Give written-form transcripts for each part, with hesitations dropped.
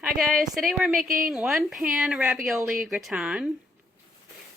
Hi guys, today we're making one pan ravioli gratin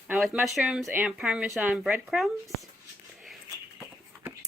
with mushrooms and Parmesan breadcrumbs.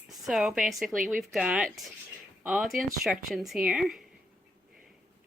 So basically we've got all the instructions here.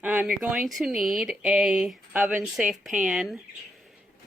You're going to need a oven safe pan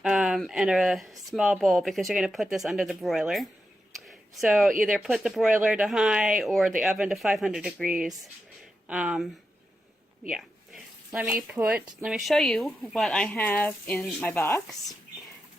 and a small bowl because you're going to put this under the broiler. So either put the broiler to high or the oven to 500 degrees. Yeah. Let me show you what I have in my box.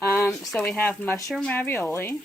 So we have mushroom ravioli.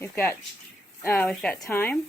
We've got thyme.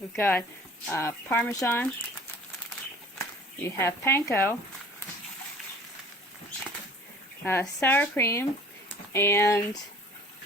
We've got Parmesan. We have panko, sour cream, and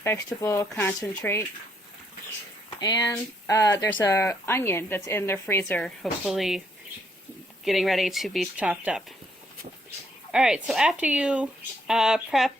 vegetable concentrate. And there's an onion that's in the freezer, hopefully getting ready to be chopped up. Alright, so after you prep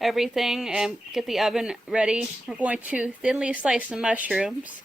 everything and get the oven ready, we're going to thinly slice the mushrooms.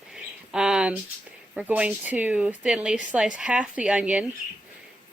We're going to thinly slice half the onion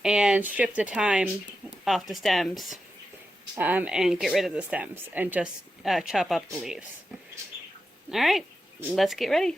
and strip the thyme off the stems and get rid of the stems and just chop up the leaves. Alright, let's get ready.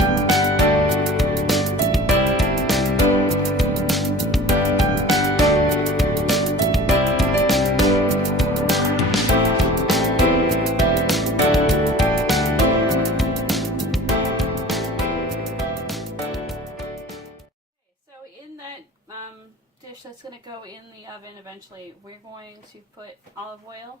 Dish that's going to go in the oven eventually, we're going to put olive oil,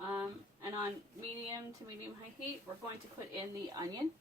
and on medium to medium high heat, we're going to put in the onion,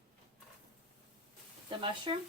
the mushroom,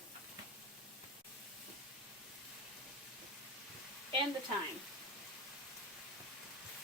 and the thyme.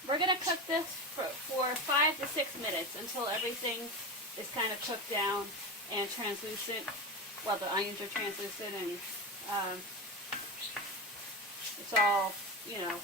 We're going to cook this for 5 to 6 minutes until everything is kind of cooked down and translucent. Well, the onions are translucent and it's all, you know,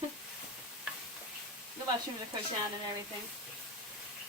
the mushrooms are cooked down and everything.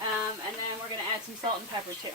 And then we're going to add some salt and pepper too.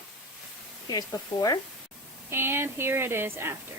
Here's before, and here it is after.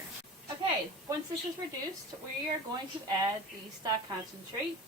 Okay, once this is reduced, we are going to add the stock concentrate.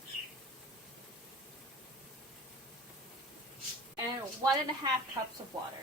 And 1.5 cups of water.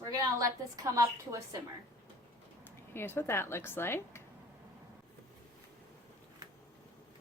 We're going to let this come up to a simmer. Here's what that looks like.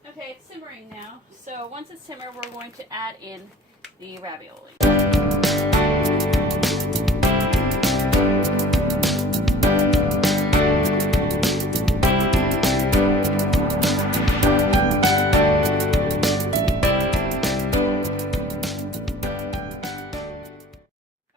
Okay, it's simmering now. So once it's simmered, we're going to add in the ravioli.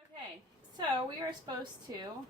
Okay, so we are supposed to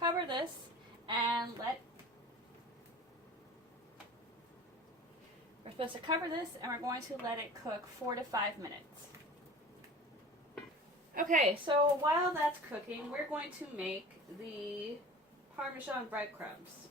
cover this and we're going to let it cook 4 to 5 minutes. Okay, so while that's cooking, we're going to make the Parmesan breadcrumbs.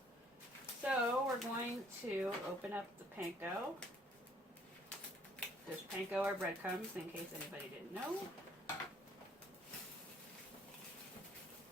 So we're going to open up the panko. There's panko or breadcrumbs in case anybody didn't know.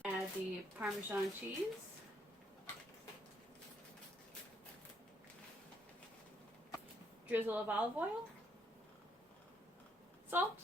Add the Parmesan cheese. Drizzle of olive oil. Salt.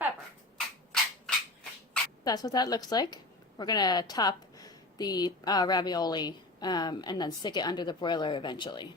Pepper. That's what that looks like. We're going to top the ravioli and then stick it under the broiler eventually.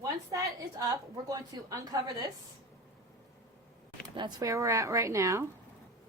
Once that is up, we're going to uncover this. That's where we're at right now.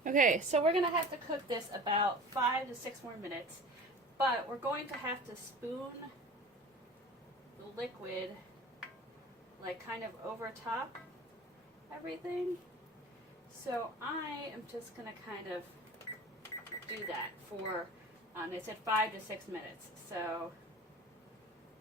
Okay, so we're gonna have to cook this about 5 to 6 more minutes, but we're going to have to spoon the liquid like kind of over top everything. So I am just gonna kind of do that for, they said 5 to 6 minutes, so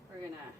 we're gonna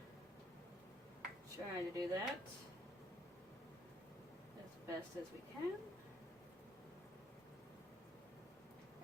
try to do that as best as we can.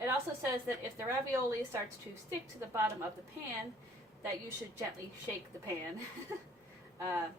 It also says that if the ravioli starts to stick to the bottom of the pan, that you should gently shake the pan. And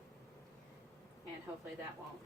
hopefully that won't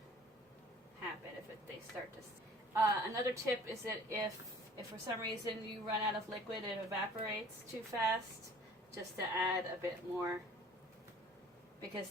happen if they start to. Another tip is that if for some reason you run out of liquid and it evaporates too fast, just to add a bit more, because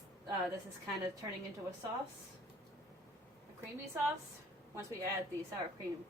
this is kind of turning into a sauce, a creamy sauce, once we add the sour cream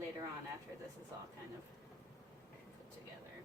later on after this is all kind of put together.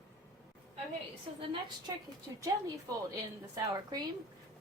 Okay, so the next trick is to gently fold in the sour cream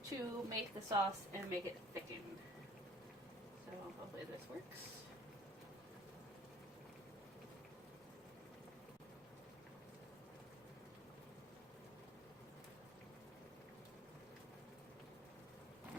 to make the sauce and make it thicken. So hopefully this works.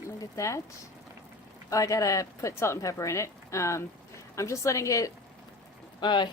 Look at that. Oh, I gotta put salt and pepper in it. I'm just letting it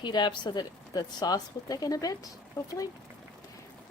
heat up so that the sauce will thicken a bit, hopefully.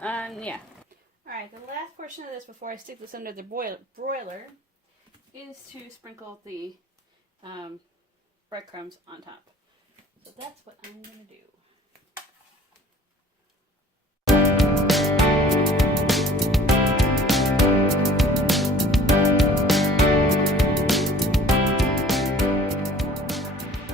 Yeah. Alright, the last portion of this before I stick this under the broiler is to sprinkle the breadcrumbs on top. So that's what I'm going to do.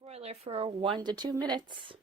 Broiler for 1 to 2 minutes.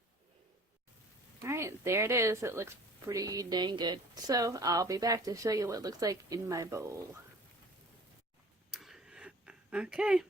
Alright, there it is. It looks pretty dang good. So I'll be back to show you what it looks like in my bowl. Okay,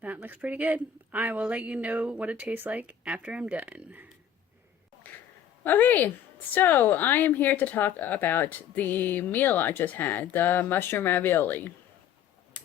that looks pretty good. I will let you know what it tastes like after I'm done. Okay, so I am here to talk about the meal I just had, the mushroom ravioli.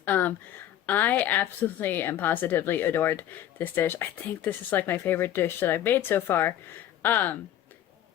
I absolutely and positively adored this dish. I think this is like my favorite dish that I've made so far.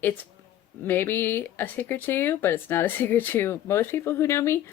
It's maybe a secret to you, but it's not a secret to most people who know me.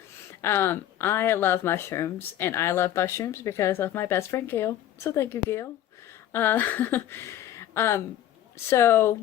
I love mushrooms, and I love mushrooms because of my best friend Gail. So thank you, Gail. So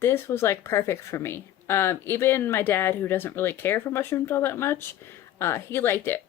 this was like perfect for me. Even my dad, who doesn't really care for mushrooms all that much, he liked it.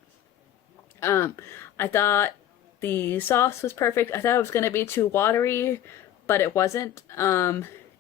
I thought the sauce was perfect. I thought it was going to be too watery, but it wasn't.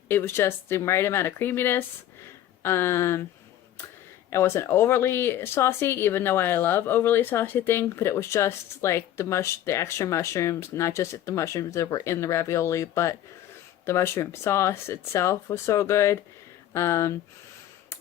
It was just the right amount of creaminess. It wasn't overly saucy, even though I love overly saucy things, but it was just like the extra mushrooms, not just the mushrooms that were in the ravioli, but the mushroom sauce itself was so good. I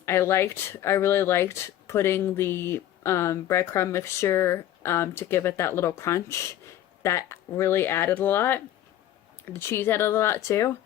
really liked putting the breadcrumb mixture to give it that little crunch. That really added a lot. The cheese added a lot too,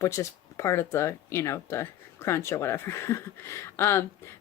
which is part of the, the crunch or whatever.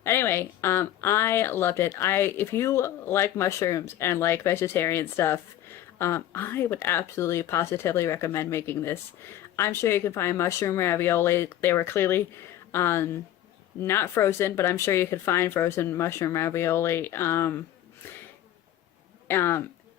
Anyway, I loved it. If you like mushrooms and like vegetarian stuff, I would absolutely positively recommend making this. I'm sure you can find mushroom ravioli. They were clearly not frozen, but I'm sure you could find frozen mushroom ravioli and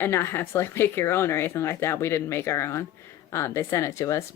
not have to like make your own or anything like that. We didn't make our own. They sent it to us.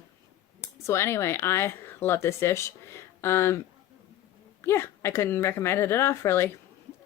So anyway, I love this dish. Yeah, I couldn't recommend it enough, really.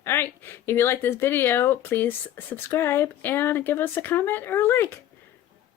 Alright, if you like this video, please subscribe and give us a comment or a like.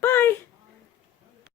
Bye!